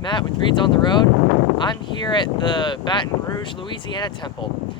Matt with Reads on the Road. I'm here at the Baton Rouge, Louisiana temple.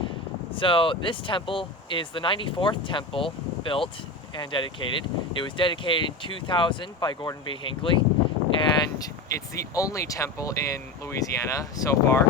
So this temple is the 94th temple built and dedicated. It was dedicated in 2000 by Gordon B. Hinckley, and it's the only temple in Louisiana so far.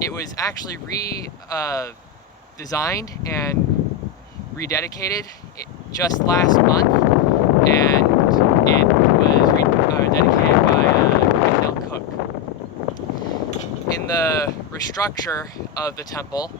It was actually designed and rededicated just last month, and it was dedicated by Cook. In the restructure of the temple,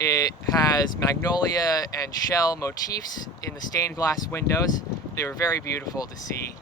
it has magnolia and shell motifs in the stained glass windows. They were very beautiful to see.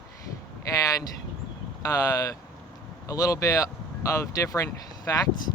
And a little bit of different facts.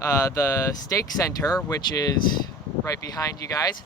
The stake center, which is right behind you guys,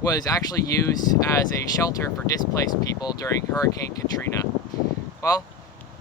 was actually used as a shelter for displaced people during Hurricane Katrina. Well,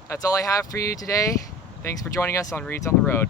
that's all I have for you today. Thanks for joining us on Reads on the Road.